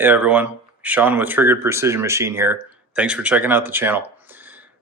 Hey everyone, Sean with Triggered Precision Machine here. Thanks for checking out the channel.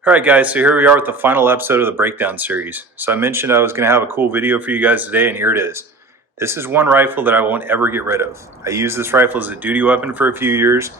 Alright guys, so here we are with the final episode of the breakdown series. So I mentioned I was going to have a cool video for you guys today, and here it is. This is one rifle that I won't ever get rid of. I used this rifle as a duty weapon for a few years,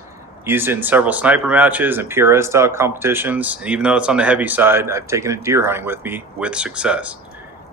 used it in several sniper matches and PRS style competitions, and even though it's on the heavy side, I've taken it deer hunting with me with success.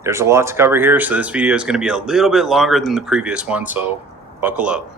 There's a lot to cover here, so this video is going to be a little bit longer than the previous one, so buckle up.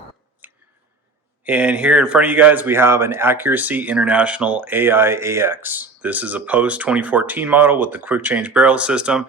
And here in front of you guys, we have an Accuracy International AIAX. This is a post-2014 model with the quick change barrel system,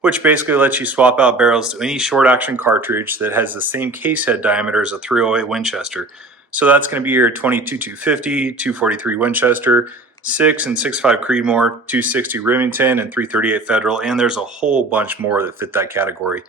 which basically lets you swap out barrels to any short action cartridge that has the same case head diameter as a .308 Winchester. So that's going to be your 22-250, 243 Winchester, 6 and 6.5 Creedmoor, 260 Remington, and 338 Federal, and there's a whole bunch more that fit that category.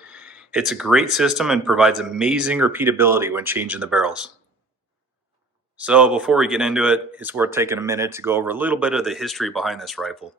It's a great system and provides amazing repeatability when changing the barrels. So before we get into it, it's worth taking a minute to go over a little bit of the history behind this rifle.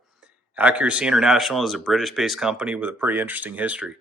Accuracy International is a British-based company with a pretty interesting history.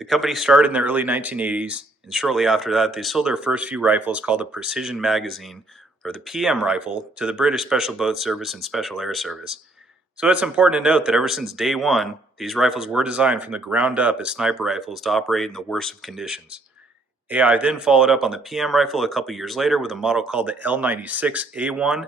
The company started in the early 1980s, and shortly after that, they sold their first few rifles called the Precision Magazine, or the PM rifle, to the British Special Boat Service and Special Air Service. So it's important to note that ever since day one, these rifles were designed from the ground up as sniper rifles to operate in the worst of conditions. AI then followed up on the PM rifle a couple years later with a model called the L96A1,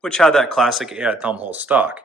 which had that classic AI thumbhole stock.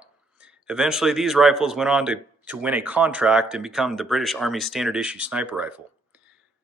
Eventually, these rifles went on to win a contract and become the British Army standard issue sniper rifle.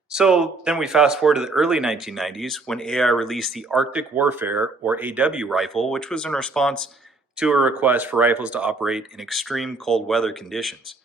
So then we fast forward to the early 1990s when AI released the Arctic Warfare, or AW rifle, which was in response to a request for rifles to operate in extreme cold weather conditions.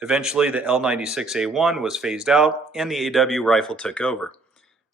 Eventually, the L96A1 was phased out and the AW rifle took over.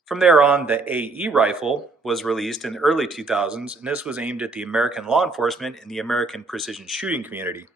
From there on, the AE rifle was released in the early 2000s, and this was aimed at the American law enforcement and the American precision shooting community.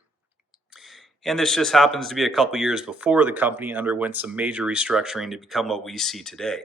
And this just happens to be a couple years before the company underwent some major restructuring to become what we see today.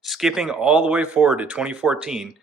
Skipping all the way forward to 2014,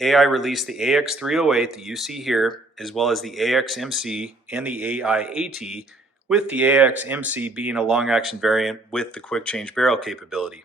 AI released the AX308 that you see here, as well as the AX-MC and the AIAT, with the AX-MC being a long-action variant with the quick change barrel capability.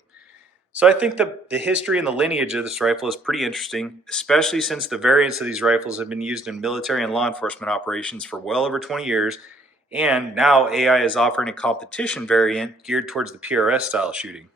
So I think the history and the lineage of this rifle is pretty interesting, especially since the variants of these rifles have been used in military and law enforcement operations for well over 20 years, and now AI is offering a competition variant geared towards the PRS style shooting.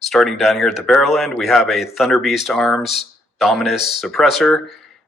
Starting down here at the barrel end, we have a Thunderbeast Arms Dominus suppressor.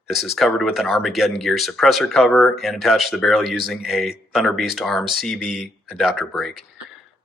This is covered with an Armageddon gear suppressor cover and attached to the barrel using a Thunderbeast Arms CB adapter brake.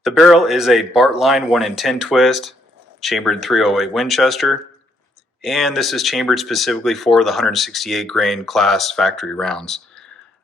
The barrel is a Bartline 1 in 10 twist, chambered 308 Winchester, and this is chambered specifically for the 168 grain class factory rounds.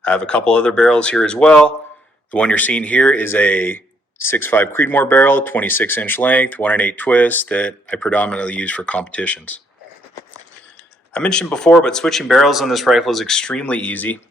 I have a couple other barrels here as well. The one you're seeing here is a 6.5 Creedmoor barrel, 26-inch length, 1 in 8 twist that I predominantly use for competitions. I mentioned before, but switching barrels on this rifle is extremely easy.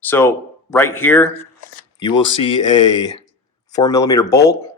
So right here, you will see a 4mm bolt.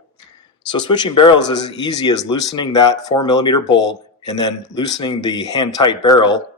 So switching barrels is as easy as loosening that 4mm bolt and then loosening the hand tight barrel,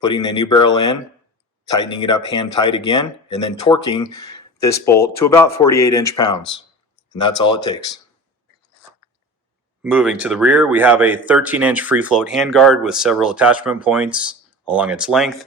putting the new barrel in, tightening it up hand tight again, and then torquing this bolt to about 48 inch-pounds. And that's all it takes. Moving to the rear, we have a 13-inch free float handguard with several attachment points along its length.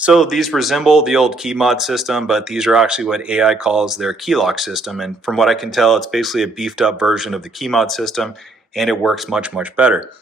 So these resemble the old key mod system, but these are actually what AI calls their key lock system. And from what I can tell, it's basically a beefed up version of the key mod system, and it works much, much better.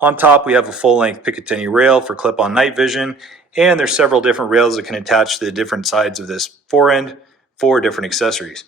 On top, we have a full-length Picatinny rail for clip-on night vision, and there's several different rails that can attach to the different sides of this forend for different accessories.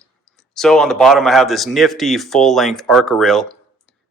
So on the bottom, I have this nifty full-length Arca rail,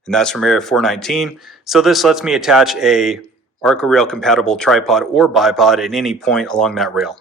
and that's from Area 419. So this lets me attach a Arca rail compatible tripod or bipod at any point along that rail.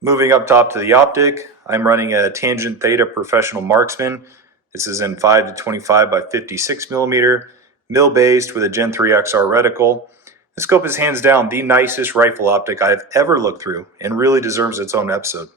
Moving up top to the optic, I'm running a Tangent Theta Professional Marksman. This is in 5-25 by 56mm, mill-based with a Gen 3 XR reticle. The scope is hands down the nicest rifle optic I've ever looked through and really deserves its own episode.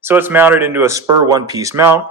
So it's mounted into a spur one-piece mount,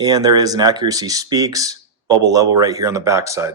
and there is an Accuracy Speaks bubble level right here on the back side.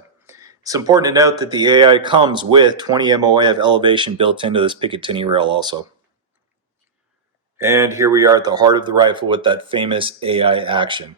It's important to note that the AI comes with 20 MOA of elevation built into this Picatinny rail also. And here we are at the heart of the rifle with that famous AI action.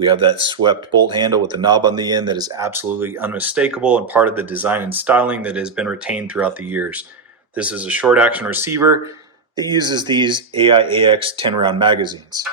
We have that swept bolt handle with the knob on the end that is absolutely unmistakable and part of the design and styling that has been retained throughout the years. This is a short action receiver that uses these AIAX 10-round magazines.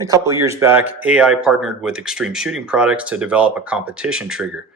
A couple of years back, AI partnered with Extreme Shooting Products to develop a competition trigger.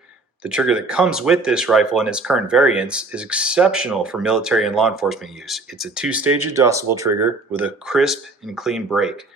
The trigger that comes with this rifle in its current variants is exceptional for military and law enforcement use. It's a 2-stage adjustable trigger with a crisp and clean break.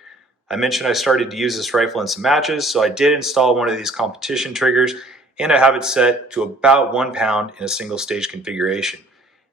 I mentioned I started to use this rifle in some matches, so I did install one of these competition triggers, and I have it set to about 1 pound in a single stage configuration.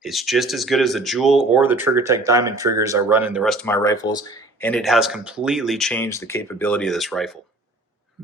It's just as good as the Jewel or the TriggerTech Diamond triggers I run in the rest of my rifles, and it has completely changed the capability of this rifle.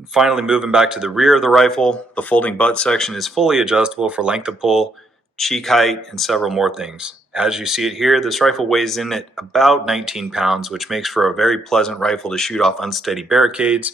Finally, moving back to the rear of the rifle, the folding butt section is fully adjustable for length of pull, cheek height, and several more things. As you see it here, this rifle weighs in at about 19 pounds, which makes for a very pleasant rifle to shoot off unsteady barricades.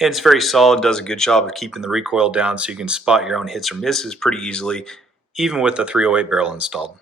And it's very solid, does a good job of keeping the recoil down so you can spot your own hits or misses pretty easily, even with the 308 barrel installed.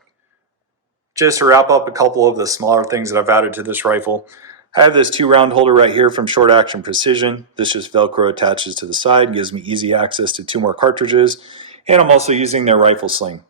Just to wrap up a couple of the smaller things that I've added to this rifle, I have this 2-round holder right here from Short Action Precision. This just Velcro attaches to the side and gives me easy access to 2 more cartridges. And I'm also using their rifle sling.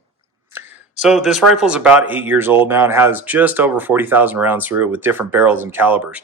So this rifle is about 8 years old now and has just over 40,000 rounds through it with different barrels and calibers.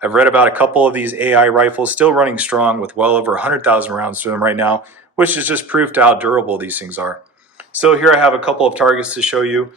I've read about a couple of these AI rifles still running strong with well over 100,000 rounds through them right now, which is just proof to how durable these things are. So here I have a couple of targets to show you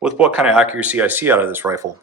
with what kind of accuracy I see out of this rifle.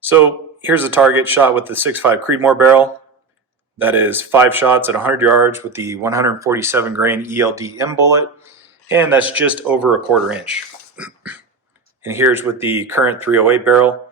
So here's a target shot with the 6.5 Creedmoor barrel. That is 5 shots at 100 yards with the 147 grain ELD M bullet, and that's just over 1/4 inch. And here's with the current 308 barrel.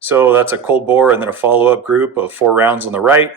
So that's a cold bore and then a follow-up group of 4 rounds on the right.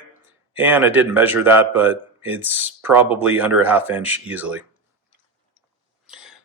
And I didn't measure that, but it's probably under 1/2 inch easily.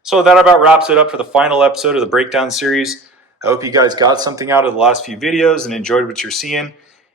So that about wraps it up for the final episode of the Breakdown series. I hope you guys got something out of the last few videos and enjoyed what you're seeing.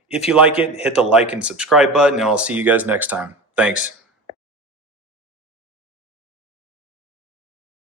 If you like it, hit the like and subscribe button, and I'll see you guys next time. Thanks.